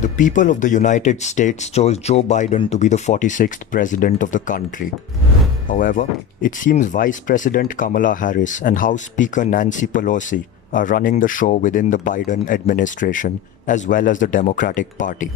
The people of the United States chose Joe Biden to be the 46th president of the country. However, it seems Vice President Kamala Harris and House Speaker Nancy Pelosi are running the show within the Biden administration as well as the Democratic Party.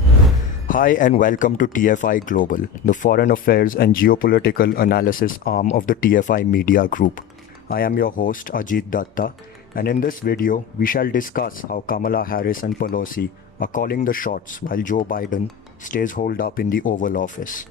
Hi and welcome to TFI Global, the foreign affairs and geopolitical analysis arm of the TFI Media Group. I am your host Ajit Datta, and in this video we shall discuss how Kamala Harris and Pelosi are calling the shots while Joe Biden stays holed up in the Oval Office.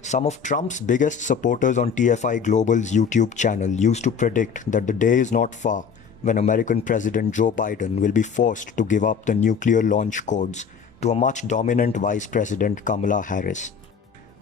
Some of Trump's biggest supporters on TFI Global's YouTube channel used to predict that the day is not far when American President Joe Biden will be forced to give up the nuclear launch codes to a much dominant Vice President Kamala Harris.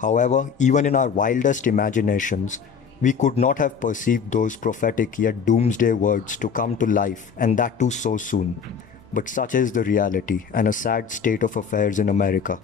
However, even in our wildest imaginations, we could not have perceived those prophetic yet doomsday words to come to life, and that too so soon. But such is the reality and a sad state of affairs in America,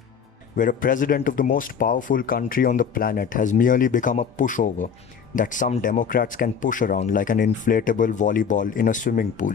where a president of the most powerful country on the planet has merely become a pushover that some Democrats can push around like an inflatable volleyball in a swimming pool.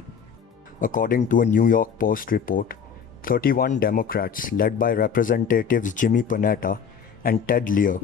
According to a New York Post report, 31 Democrats led by Representatives Jimmy Panetta and Ted Lear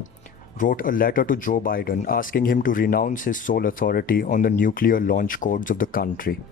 wrote a letter to Joe Biden asking him to renounce his sole authority on the nuclear launch codes of the country.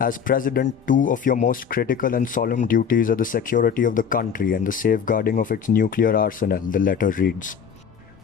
As president, two of your most critical and solemn duties are the security of the country and the safeguarding of its nuclear arsenal, the letter reads.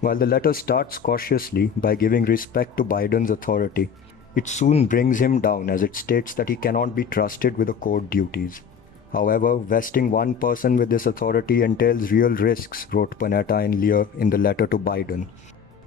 While the letter starts cautiously by giving respect to Biden's authority, it soon brings him down as it states that he cannot be trusted with the code duties. However, vesting one person with this authority entails real risks, wrote Panetta and Lear in the letter to Biden.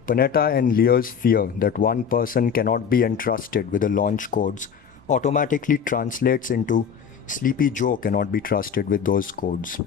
Panetta and Lear's fear that one person cannot be entrusted with the launch codes automatically translates into Sleepy Joe cannot be trusted with those codes.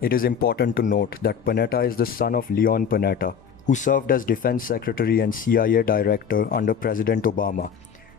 It is important to note that Panetta is the son of Leon Panetta, who served as Defense Secretary and CIA Director under President Obama,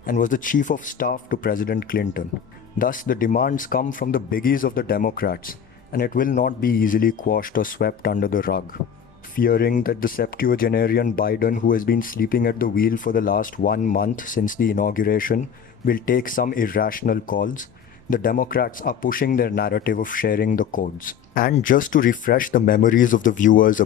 and was the Chief of Staff to President Clinton. Thus, the demands come from the biggies of the Democrats, and it will not be easily quashed or swept under the rug. Fearing that the septuagenarian Biden, who has been sleeping at the wheel for the last 1 month since the inauguration, will take some irrational calls, the Democrats are pushing their narrative of sharing the codes. And just to refresh the memories of the viewers a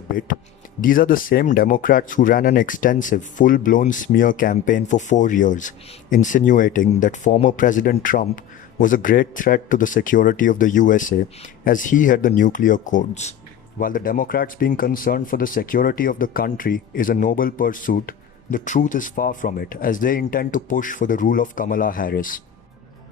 bit, these are the same Democrats who ran an extensive, full-blown smear campaign for 4 years, insinuating that former President Trump was a great threat to the security of the USA as he had the nuclear codes. While the Democrats being concerned for the security of the country is a noble pursuit, the truth is far from it, as they intend to push for the rule of Kamala Harris.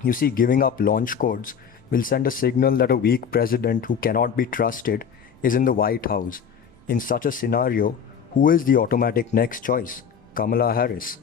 You see, giving up launch codes will send a signal that a weak president who cannot be trusted is in the White House. In such a scenario, who is the automatic next choice? Kamala Harris.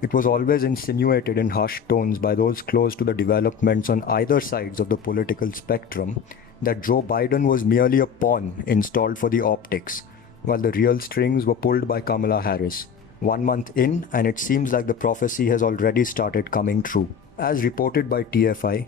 It was always insinuated in hushed tones by those close to the developments on either sides of the political spectrum that Joe Biden was merely a pawn installed for the optics, while the real strings were pulled by Kamala Harris. 1 month in, and it seems like the prophecy has already started coming true. As reported by TFI,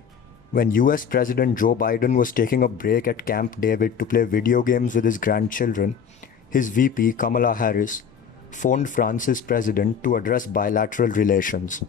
when US President Joe Biden was taking a break at Camp David to play video games with his grandchildren, his VP, Kamala Harris, phoned France's president to address bilateral relations.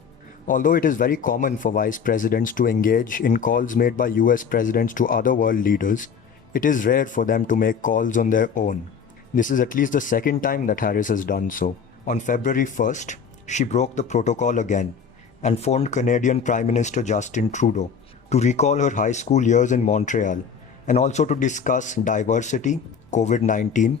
Although it is very common for vice presidents to engage in calls made by US presidents to other world leaders, it is rare for them to make calls on their own. This is at least the second time that Harris has done so. On February 1st, she broke the protocol again and phoned Canadian Prime Minister Justin Trudeau to recall her high school years in Montreal and also to discuss diversity, COVID-19,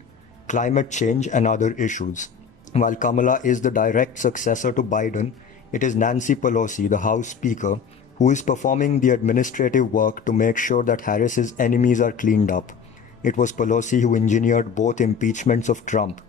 climate change and other issues. While Kamala is the direct successor to Biden, it is Nancy Pelosi, the House Speaker, who is performing the administrative work to make sure that Harris's enemies are cleaned up. It was Pelosi who engineered both impeachments of Trump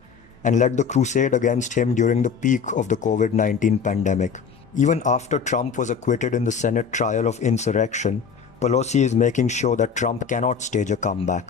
and led the crusade against him during the peak of the COVID-19 pandemic. Even after Trump was acquitted in the Senate trial of insurrection, Pelosi is making sure that Trump cannot stage a comeback.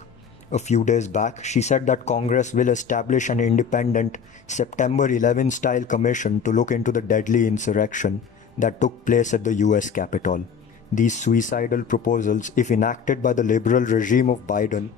A few days back, she said that Congress will establish an independent September 11 style commission to look into the deadly insurrection that took place at the US Capitol. These suicidal proposals, if enacted by the liberal regime of Biden,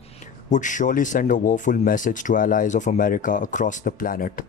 would surely send a woeful message to allies of America across the planet.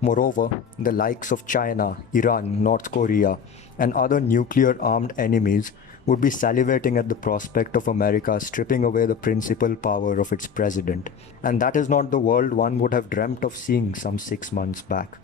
Moreover, the likes of China, Iran, North Korea, and other nuclear-armed enemies would be salivating at the prospect of America stripping away the principal power of its president. And that is not the world one would have dreamt of seeing some 6 months back.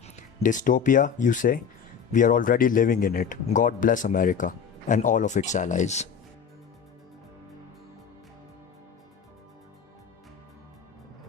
Dystopia, you say? We are already living in it. God bless America and all of its allies.